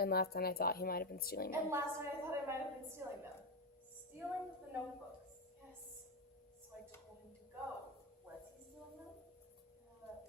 And last night I thought he might have been stealing them. And last night I thought I might have been stealing them. Stealing the notebooks. Yes. So I told him to go. Was he stealing them?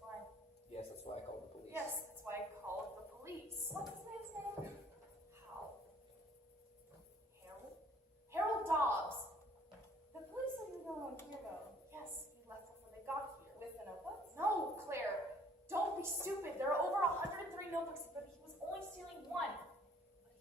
Why? Yes, that's why I called the police. Yes, that's why I called the police. What's his man's name? How? Harold? Harold Dobbs. The police said you were the only one here, though. Yes, he left before they got here. With the notebooks? No, Claire. Don't be stupid. There are over 103 notebooks, but he was only stealing one.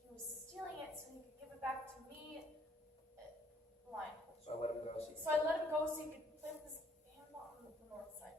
But he was stealing it so he could give it back to me. Line. So I let him go. So I let him go so he could play with his band on the north side.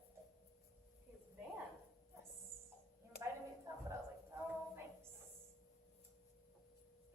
His band? Yes. He invited me to come, but I was like, no, thanks.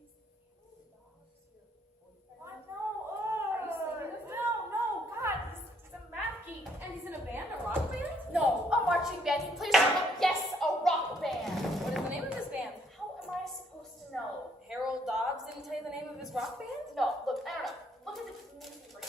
Is Harold Dobbs your boyfriend? What? No. Are you sleeping with him? No, God. He's a math geek. And he's in a band, a rock band? No, a marching band. He plays trumpet. Yes, a rock band. What is the name of his band? How am I supposed to know? Harold Dobbs didn't tell you the name of his rock band? No, look, I don't know. Look at the newspaper.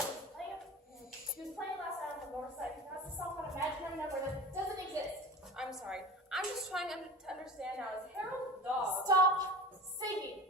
He was playing last night on the north side. He has a song on an imaginary number that doesn't exist. I'm sorry. I'm just trying to understand now. Is Harold Dobbs... Stop singing.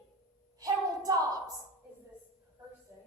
Harold Dobbs. Is this person...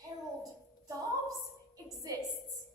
Harold Dobbs exists.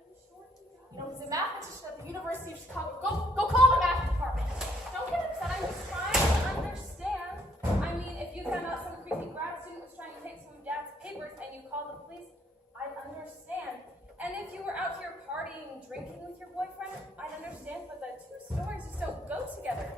I'm sure he does. You know, he's a mathematician at the University of Chicago. Go call the math department. Don't get upset. I'm just trying to understand. I mean, if you found out some creepy grad student was trying to take some of Dad's papers and you called the police, I'd understand. And if you were out here partying, drinking with your boyfriend, I'd understand. But the two stories just don't go together.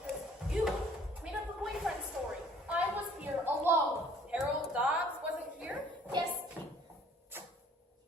Because you made up the boyfriend story. I was here alone. Harold Dobbs wasn't here? Yes, he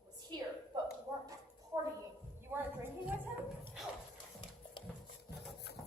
was here, but we weren't partying. You weren't drinking with him? No.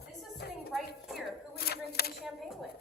This is sitting right here. Who were you drinking champagne with?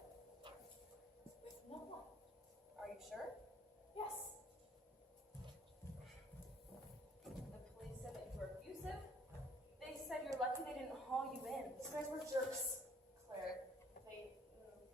With no one. Are you sure? Yes. The police said that you were abusive. They said you're lucky they didn't haul you in. These guys were jerks, Claire.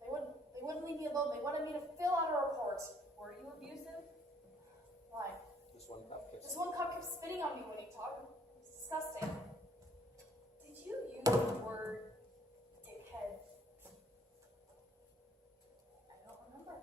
They wouldn't leave me alone. They wanted me to fill out a report. Were you abusive? Why? Just one cup kept. Just one cop kept spitting on me when he talked. It was disgusting. Did you use the word dickhead? I don't remember.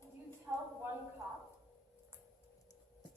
Did you tell one cop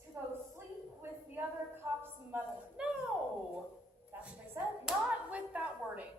to go sleep with the other cop's mother? No! That's what I said. Not with that wording.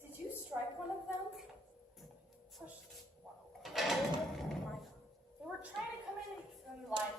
Did you strike one of them? Pushed one over. Oh my God. They were trying to come in and line.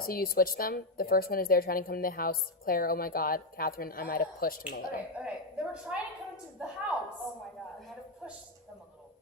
So you switched them? The first one is they're trying to come to the house. Claire, oh my God. Catherine, I might have pushed him a little. Okay. They were trying to come into the house. Oh my God. I might have pushed them a little.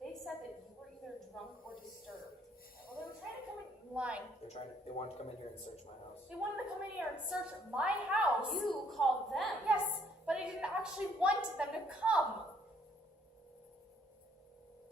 They said that you were either drunk or disturbed. Well, they were trying to come in line. They wanted to come in here and search my house. They wanted to come in here and search my house. You called them. Yes, but I didn't actually want them to come.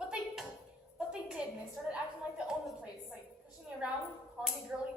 But they did, and they started acting like they owned the place, like pushing me around, calling me girly.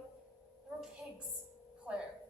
They were pigs, Claire.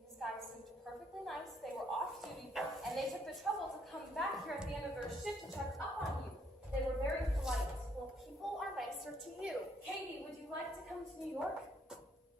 These guys seemed perfectly nice. They were off duty, and they took the trouble to come back here at the end of their shift to check up on you. They were very polite. Well, people are nicer to you. Katie, would you like to come to New York?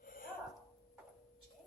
Yeah.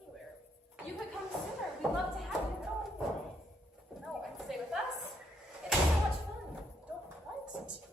Anywhere. You could come sooner. We'd love to have you. No, and stay with us. It's so much fun. Don't want to.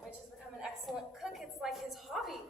Mitch has become an excellent cook. It's like his hobby.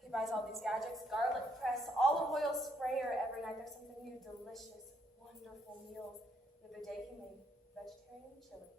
He buys all these gadgets, garlic press, olive oil sprayer. Every night there's something new, delicious, wonderful meals. The other day he made vegetarian chili.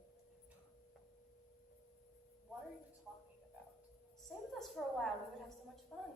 What are you talking about? Stay with us for a while. We would have so much fun.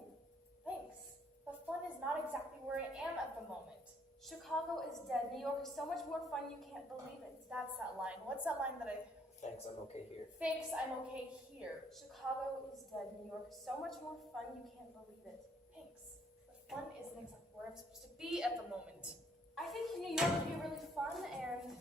Thanks. But fun is not exactly where I am at the moment. Chicago is dead. New York is so much more fun you can't believe it. That's that line. What's that line that I... Thanks, I'm okay here. Thanks, I'm okay here. Chicago is dead. New York is so much more fun you can't believe it. Thanks. But fun isn't exactly where I'm supposed to be at the moment. I think New York would be really fun and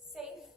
safe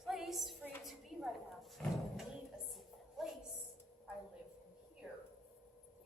place for you to be right now. I need a safe place. I live here.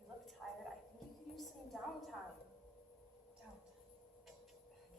You look tired. I think you could use some downtime.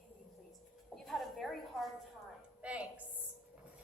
Katie, please. You've had a very hard time. Thanks.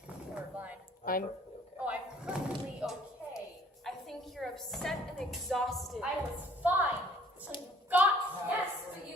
Third line. I'm perfectly okay. Oh, I'm perfectly okay. I think you're upset and exhausted. I was fine until you got here. Yes, but you...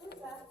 Who's that?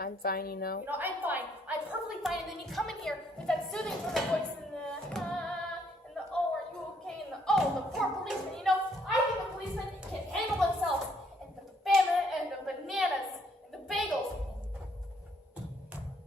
I'm fine, you know. You know, I'm fine. I'm perfectly fine. And then you come in here with that soothing tone of voice and the oh, are you okay? And the oh, the poor policeman. You know, I think the policemen can handle themselves. And the bananas and the bagels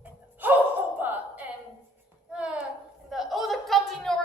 and the jojoba and the oh, the Gumsy Nor.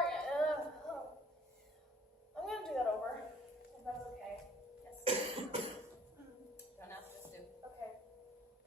I'm gonna do that over. If that's okay. Yes. Don't ask us to. Okay.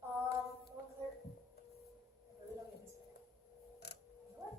Well, Claire, I really don't need this. What?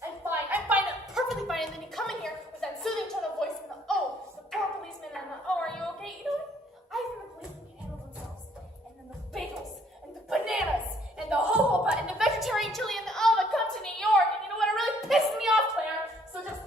I'm fine. I'm fine. I'm perfectly fine. And then you come in here with that soothing tone of voice and the oh, the poor policeman and the oh, are you okay? You know what? I think the policemen can handle themselves. And then the bagels and the bananas and the jojoba and the vegetarian chili and the oh, that comes to New York. And you know what? It really pisses me off, Claire. So just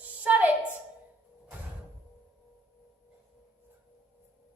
shut it.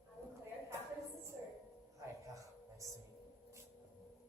I'm Claire, Catherine's sister. Hi, nice to meet you.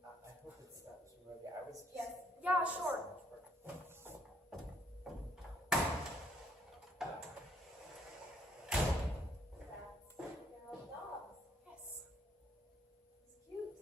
I hope it's not too early. I was just... Yes. Yeah, sure. That's Harold Dobbs. Yes. He's cute.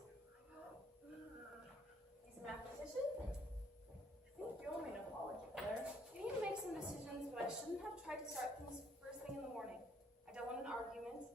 He's a mathematician? I think you owe me an apology, Claire. You need to make some decisions, but I shouldn't have tried to start things first thing in the morning. I don't want an argument.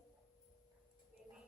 Maybe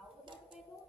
I would like a bagel?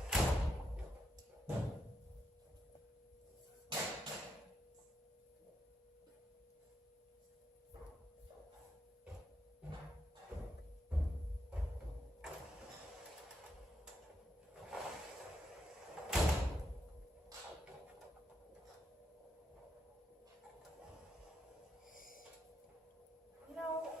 You know,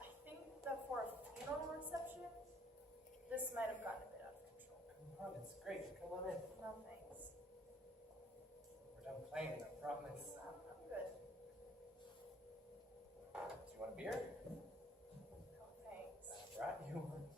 I think that for a funeral reception, this might have gotten a bit out of control. Come on, it's great. Come on in. No thanks. We're done playing, I promise. I'm good. Do you want a beer? No thanks. I brought you one.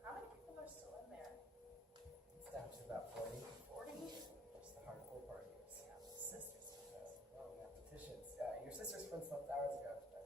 How many people are still in there? It's down to about 40. 40? Just the hardcore parties. Sisters. Well, mathematicians. Your sister's friend slept hours ago. But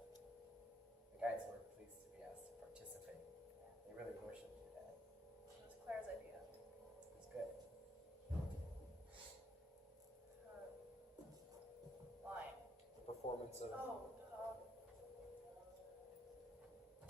the guys were pleased to be asked to participate. They really worship your dad. It was Claire's idea. It was good. Why? The performance of... Oh,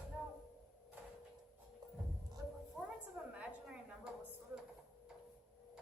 you know, the performance of Imaginary Number was sort of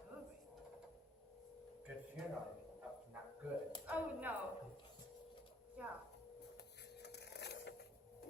moving. Good funeral. Not good. Oh, no. Yeah,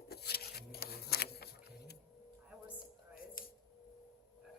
Can you believe it was okay? I was surprised.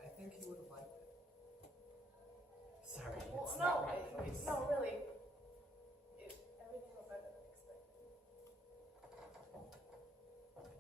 I think he would have liked it. Sorry, Well, it's no, not my place. no, really. Everything went better than expected.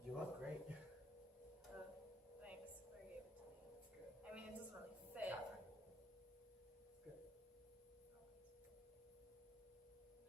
You look great. Thanks. Claire gave it to me. Good. I mean, it doesn't really fit. Catherine. It's good.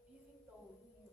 Do you think they'll leave?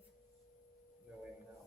No way to know.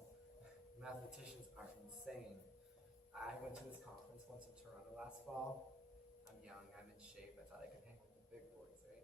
Mathematicians are insane. I went to this conference once in Toronto last fall. I'm young, I'm in shape. I thought I could hang with the big boys, right?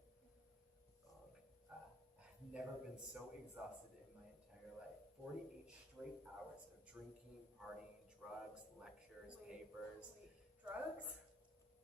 I've never been so exhausted in my entire life. 48 straight hours of drinking, partying, drugs, lectures, papers. Drugs?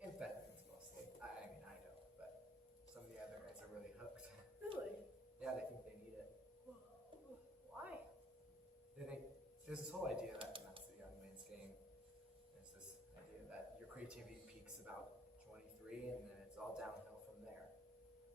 Amphetamines mostly. I mean, I don't, but some of the other guys are really hooked. Really? Yeah, they think they need it. Why? There's this whole idea that that's the young man's game. There's this idea that your creativity peaks about 23 and then it's all downhill from there.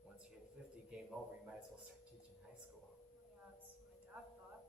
Once you hit 50, game over, you might as well start teaching high school. Yeah, that's what my dad thought.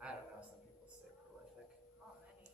I don't know, some people say prolific. Not many.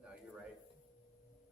No, you're right.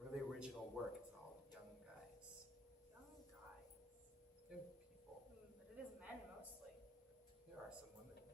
Really original work, it's all young guys. Young guys. And people. But it is men mostly. There are some women.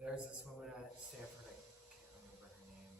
There's this woman at Stanford, I can't remember her name.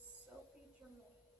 Sophie Germain.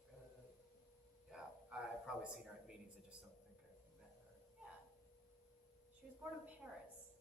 born in Paris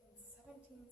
in 1776.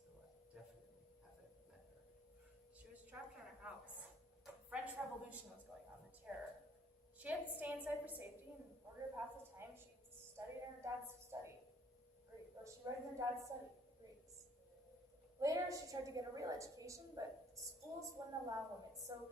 So I definitely haven't met her. She was trapped in her house. The French Revolution was going on, the terror. She had to stay inside for safety, and in order to pass the time, she studied in her dad's study. Or she read in her dad's study, Greeks. Later, she tried to get a real education, but schools wouldn't allow women. So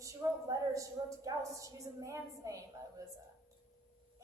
she wrote letters. She wrote to Gauss. She used a man's name. It was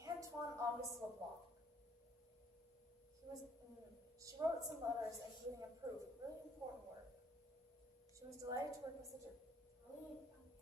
Antoine Auguste Leblanc. She wrote some letters, including a proof, really important work. She was delighted to work with such a brilliant young man.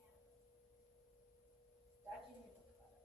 Dad, you need to think about it.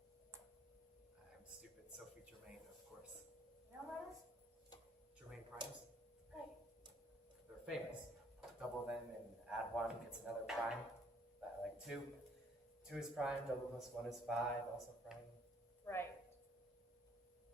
I'm stupid. Sophie Germain, of course. You know that? Germain primes? Right. They're famous. Double them and add 1 gets another prime. Like 2. 2 is prime, double plus 1 is 5, also prime. Right.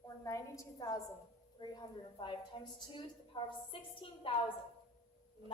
Or 92,305 times 2 to the power of 16,998.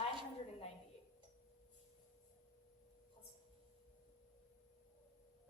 Plus 1.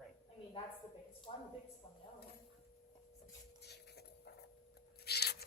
Right. I mean, that's the biggest one known.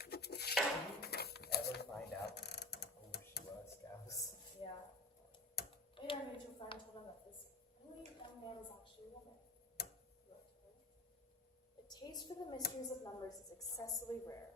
Did you ever find out who she was, Gauss? Yeah. Later, our mutual friend told him that this really young man was actually a woman. He wrote to her. The taste for the mysteries of numbers is excessively rare.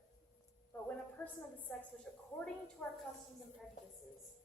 But when a person of the sex which, according to our customs and prejudices,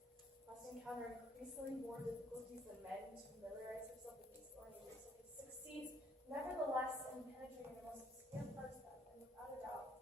must encounter increasingly more difficulties than men to familiarize herself with these ornaments, succeeds nevertheless in penetrating the most obscure parts of them, and without a doubt,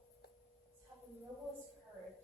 must have the noblest courage,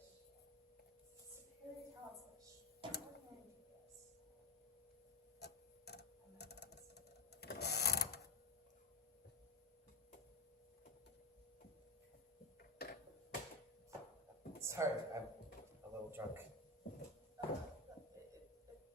superior talents, and extraordinary genius. Sorry, I'm a little drunk.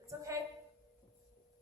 It's okay.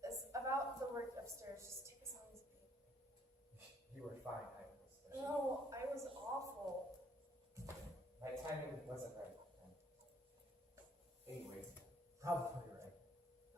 It's about the work upstairs. Just take us on easy. You were fine, I was. No, I was awful. My timing wasn't right. Anyways, probably right.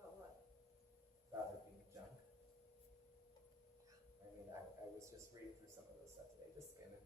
About what? About it being junk. I mean, I was just reading through some of this stuff today, just skimming.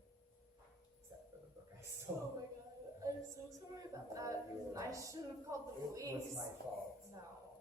Except for the book I Oh stole. my god. I'm so sorry about that. I shouldn't have called the It police. was my fault. No.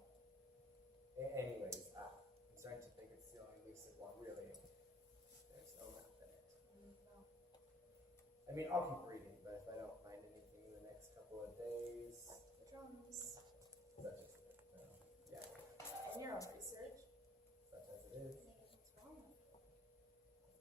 Anyways, I'm starting to think it's the only lucid one, really. There's no map in it. No. I mean, I'll keep reading, but if I don't find anything in the next couple of days, Drums. such as yeah, And your own research. such as it is, What's wrong with you?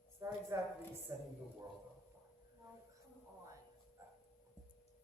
it's not exactly setting the world on fire. No, come on.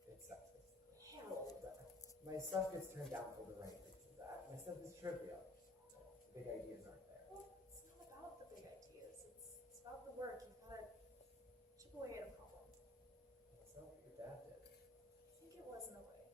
It's not. Harold. My stuff gets turned down for the right reasons. My stuff is trivial. The big ideas aren't there. Well, it's not about the big ideas. It's about the work. You've got to chip away at a problem. That's not what your dad did. I think it was in a way.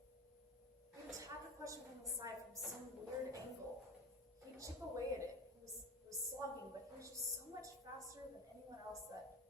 He would attack a question from the side from some weird angle. He'd chip away at it. He was slogging, but he was just so much faster than anyone else that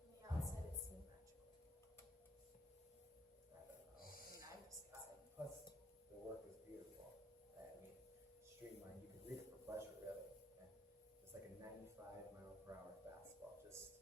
from the outside it seemed magical. I don't know. I mean, I'm just guessing. Plus, the work is beautiful. I mean, streamlined. You could read it for pleasure, really. And it's like a 95-mile-per-hour fastball, just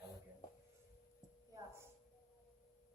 elegant. Yeah.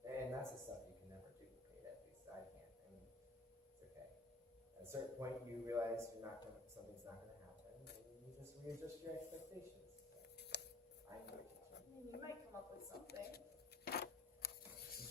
And that's the stuff you can never duplicate. At least I can't. I mean, it's okay. At a certain point, you realize something's not gonna happen, and you just readjust your expectations. I'm going to. I mean, you might come up with something.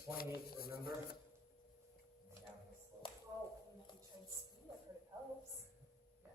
28, remember? Down this slope. Oh, and if you try to speed, I've heard it helps. Yeah.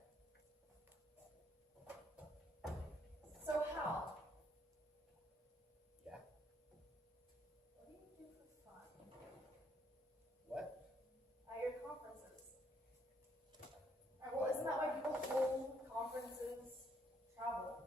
So, Hal, Yeah. what do you do for fun What? at your conferences? Well, isn't that why people hold conferences, travel,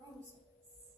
room service,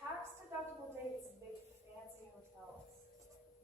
tax-deductible dates, and big fancy hotels?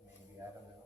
Maybe, I don't know.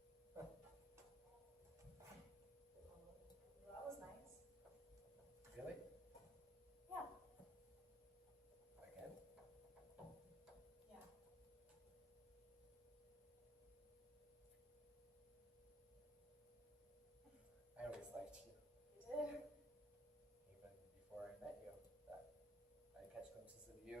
you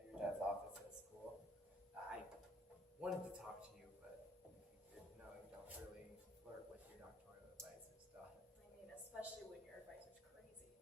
at your dad's office at school. I wanted to talk to you, but you know you don't really flirt with your doctoral advisor stuff. I mean, especially when your advisor's crazy.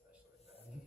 Especially then.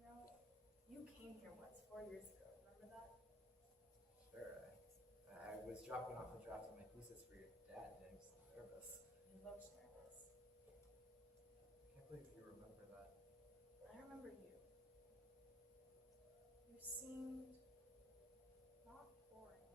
No, you came here once, 4 years ago. Remember that? Sure. I was dropping off a draft of my thesis for your dad, and I was nervous. You looked nervous. I can't believe you remember that. I remember you. You seemed not boring.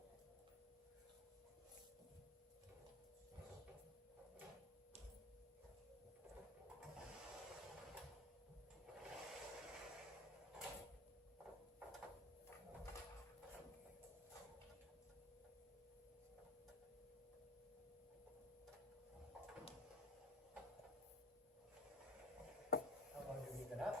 How long have you been up?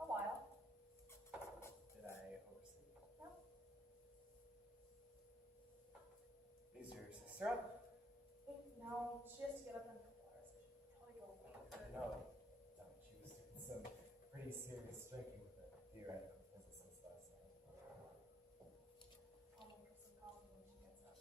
A while. Did I oversleep? No. Is your sister up? No, she has to get up in a couple hours. I should probably go wake her. No. She was doing some pretty serious drinking with a theoretical physicist last night. I'll make her some coffee when she gets up.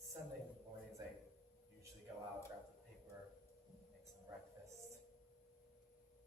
Sunday mornings, I usually go out, grab the paper, make some breakfast.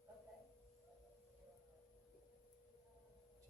Okay.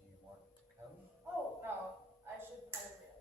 Do you want to come? Oh, no. I should probably.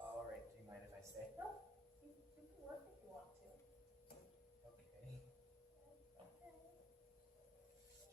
All right. Do you mind if I stay? No, you can work if you want to. Okay. Okay.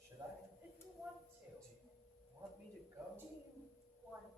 Should I? If you want to. Do you want me to go? Do you want to?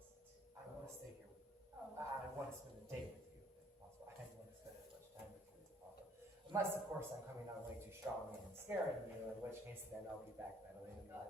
I want to stay here with you. Oh. I want to spend the day with you, if possible. I want to spend as much time with you as possible. Unless, of course, I'm coming on way too strongly and scaring you, in which case then I'll be backpedaling and not.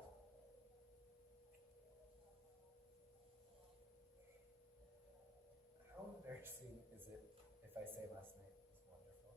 How embarrassing is it if I say last night was wonderful?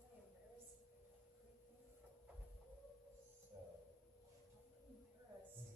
Really embarrassed. So. Embarrassed.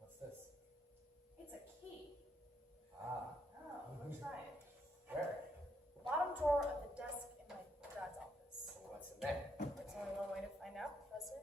What's this? It's a key. Ah. Oh, let's try it. Where? Bottom drawer of the desk in my dad's office. What's in there? There's only one way to find out, Professor.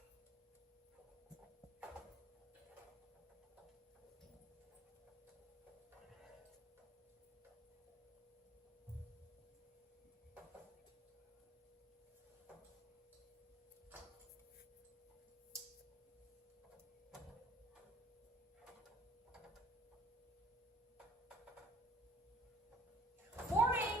Boring!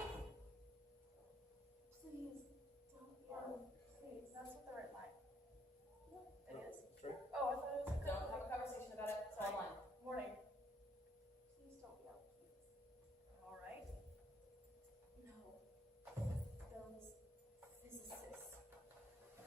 Please, don't yell. Please, that's what they're like. It is. Sure. Oh, I thought it was a Don't have a conversation about it. It's online. Morning. Please don't yell, please. All right. No. Those physicists.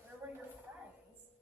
Where were your friends?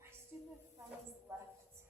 My stupid friends left.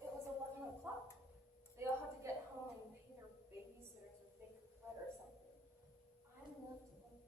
It was 11 o'clock. They all had to get home and pay their babysitters with big bread or something. I left them.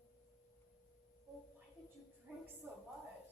Well, why did you drink so much?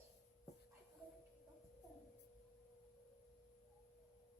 I thought I gave up to them.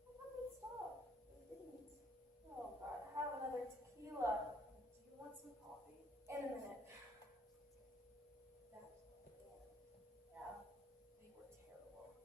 I thought they'd stop. They didn't. Oh God, have another tequila. Do you want some coffee? In a minute. Yeah, they were terrible.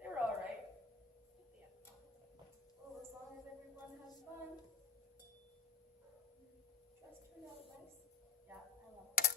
They were all right. Yeah. Well, as long as everyone has fun. Dress turned out nice. Yeah, I love it.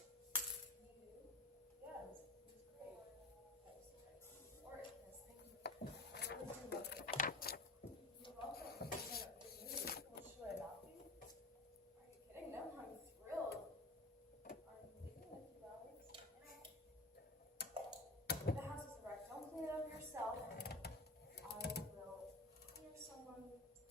You do? Yeah, it was great.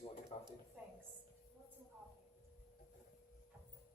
you want your coffee? Thanks. I want some coffee.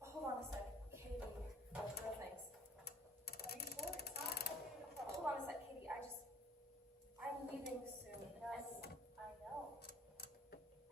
Hold on a sec. Katie. No thanks. Are you sure it's not okay to tell? Hold on a sec, Katie. I'm leaving soon. Yes, I know.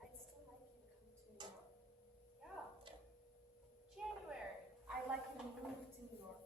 I'd still like you to come to New York. Yeah. January. I'd like you to move to New York.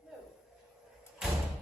Move.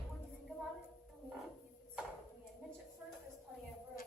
What do you think about it? For me, you could stay with me and Mitch at first. There's plenty of room.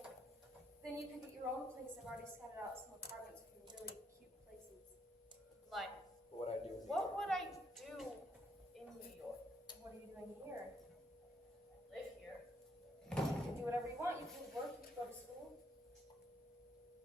Then you could get your own place. I've already scouted out some apartments with really cute places. Like, What would I do with you? what would I do in New York? What are you doing here? I live here. You can do whatever you want. You can work, you can go to school.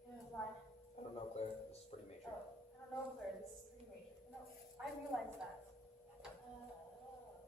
Yeah, fine. I don't know, Claire. This is pretty major. Oh, I don't know, Claire. This is pretty major. No, I realize that.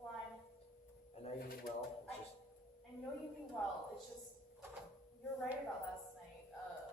Fine. I know you mean well. It's just I know you mean well. It's just, you're right about last night.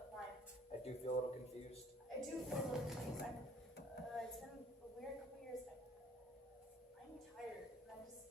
Fine. I do feel a little confused. I do feel a little confused. It's been a weird couple years. I'm tired, and I just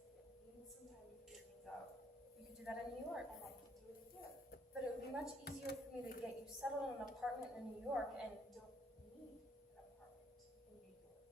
need some time to figure things out. You could do that in New York, and I could do it here. But it would be much easier for me to get you settled in an apartment in New York, and don't need an apartment in New York.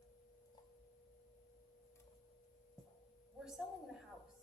We're selling the house.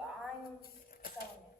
I'm selling it.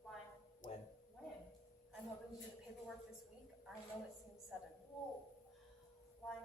Why? When? When? I'm hoping to do the paperwork this week. I know it seems sudden. Well, why?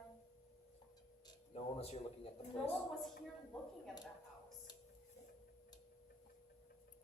No one was here looking at the No place. one was here looking at the house.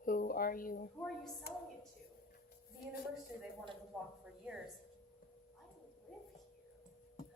Who are you? Who are you selling it to? The university they wanted to block for years. I live here.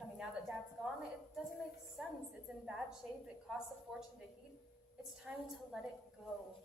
I mean, now that Dad's gone, it doesn't make sense. It's in bad shape. It costs a fortune to heat. It's time to let it go.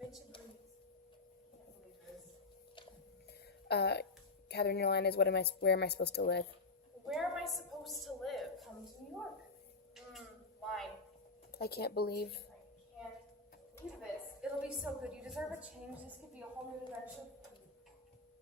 Mitch agrees. Can't believe this. Catherine, your line is, where am I supposed to live? Where am I supposed to live? Come to New York. Fine. I can't believe. I can't believe this. It'll be so good. You deserve a change. This could be a whole new adventure.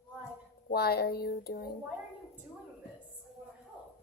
Why? Why are you doing? Why are you doing this? I want to help.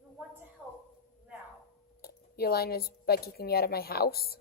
You want to help now. Your line is by kicking me out of my house?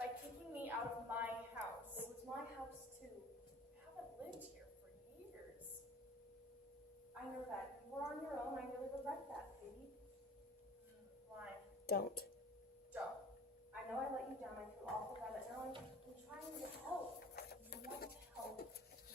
By kicking me out of my house. It was my house too. I haven't lived here for years. I know that. You were on your own. I really regret that, baby. Why? Don't. Don't. I know I let you down. I feel awful bad, but now I'm trying to help. You want to help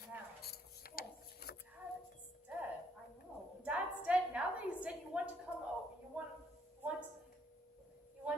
now. Yes. Dad is dead. I know. Dad's dead. Now that he's dead, you want to come over. You want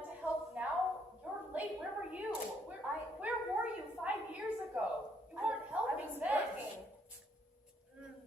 to help now? You're late. Where were you? Where were you 5 years ago? You weren't helping then.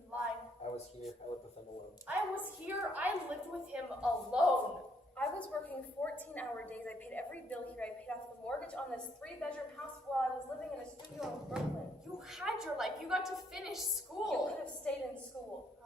Lie. I was here. I lived with him alone. I was here. I lived with him alone. I was working 14-hour days. I paid every bill here. I paid off the mortgage on this 3-bedroom house while I was living in a studio in Brooklyn. You had your life. You got to finish school. You could have stayed in school.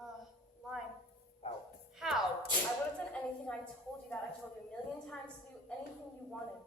Line. How? I would have done anything. I told you that. I told you a million times to do anything you wanted.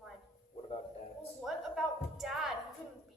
Line. What about Dad? Well, what about Dad? He couldn't be.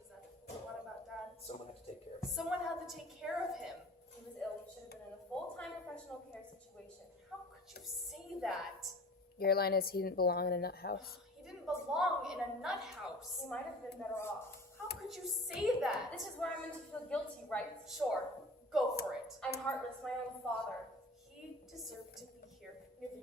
Is that what about Dad? Someone had to take care of him. Someone had to take care of him. He was ill. He should have been in a full-time professional care situation. How could you say that? Your line is, he didn't belong in a nut house. He didn't belong in a nut house. He might have been better off. How could you say that? This is where I'm meant to feel guilty, right? Sure. Go for it. I'm heartless, my own father. He deserved to be here, near the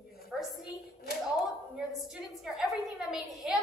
university, near the students, near everything that made him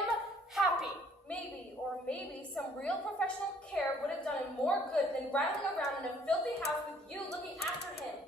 happy. Maybe some real professional care would have done him more good than rattling around in a filthy house with you looking after him.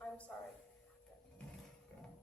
I'm sorry.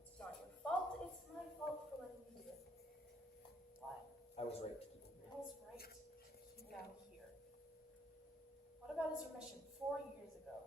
It's not your fault. It's my fault for letting you do it. Why? I was right to keep him here. I was right to keep him here. What about his remission 4 years ago?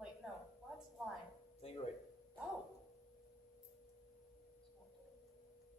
Wait, no. What? Why? No, you're right. Oh.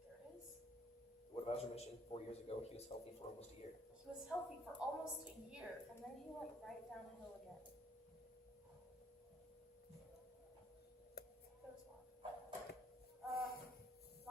There is? What about his remission 4 years ago? He was healthy for almost a year. He was healthy for almost a year, and then he went right downhill again.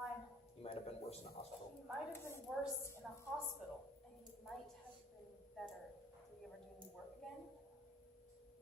Fine. He might have been worse in the hospital. He might have been worse in a hospital, and he might have been better. Did he ever do any work again?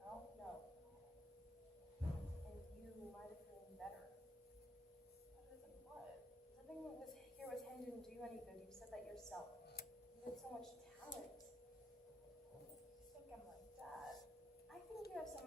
No? No. And you might have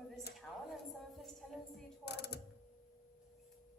some of his talent and some of his tendency toward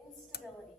instability.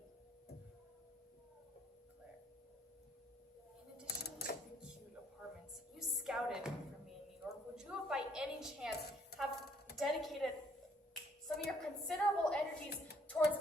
Claire, in addition to the cute apartments you scouted for me in New York, would you have by any chance have dedicated some of your considerable energies towards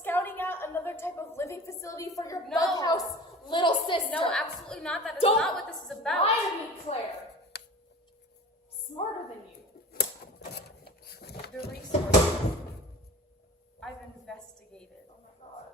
scouting out another type of living facility for your bughouse little sister? No, absolutely not. That is Don't not what this is about. lie to me, Claire. Smarter than you. The resources I've investigated. Oh my god.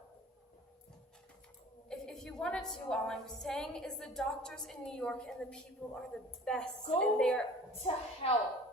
If you wanted to, all I'm saying is the doctors in New York and the people are the best. Go and they are. to hell.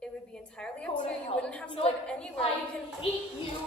It would be entirely Go up to to you. You hell. wouldn't have You to know live what? anywhere. I You can. hate you.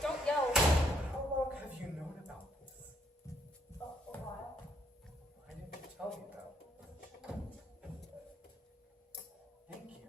Don't yell. How long have you known about this? A while. Why didn't you tell me though? Thank you.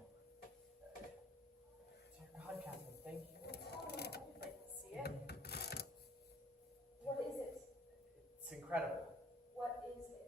Dear God, Catherine, thank you. I'd like to see it. What is it? It's incredible. What is it?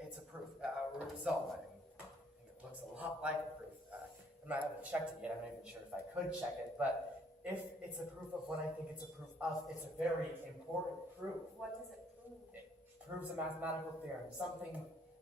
It's a proof, a result. I mean, it looks a lot like a proof. I haven't checked it yet. I'm not even sure if I could check it, but if it's a proof of what I think it's a proof of, it's a very important proof. What does it prove? It proves a mathematical theorem, something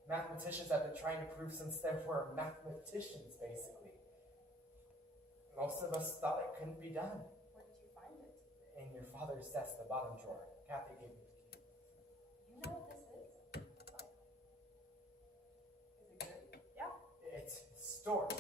mathematicians have been trying to prove since they were mathematicians, basically. Most of us thought it couldn't be done. Where did you find it? In your father's desk, the bottom drawer. Kathy gave me the key. You know what this is? Is it good? Yeah. It's stored,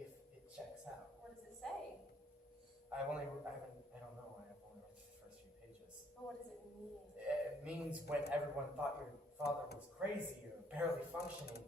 if it checks out. What does it say? I don't know. I've only read the first few pages. But what does it mean? It means when everyone thought your father was crazy or barely functioning,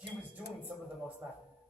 he was doing some of the most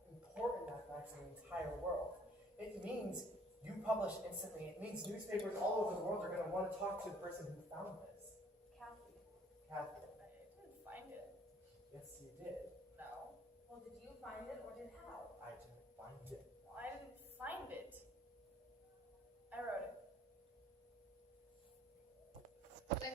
important mathematics in the entire world. It means you publish instantly. It means newspapers all over the world are going to want to talk to the person who found it.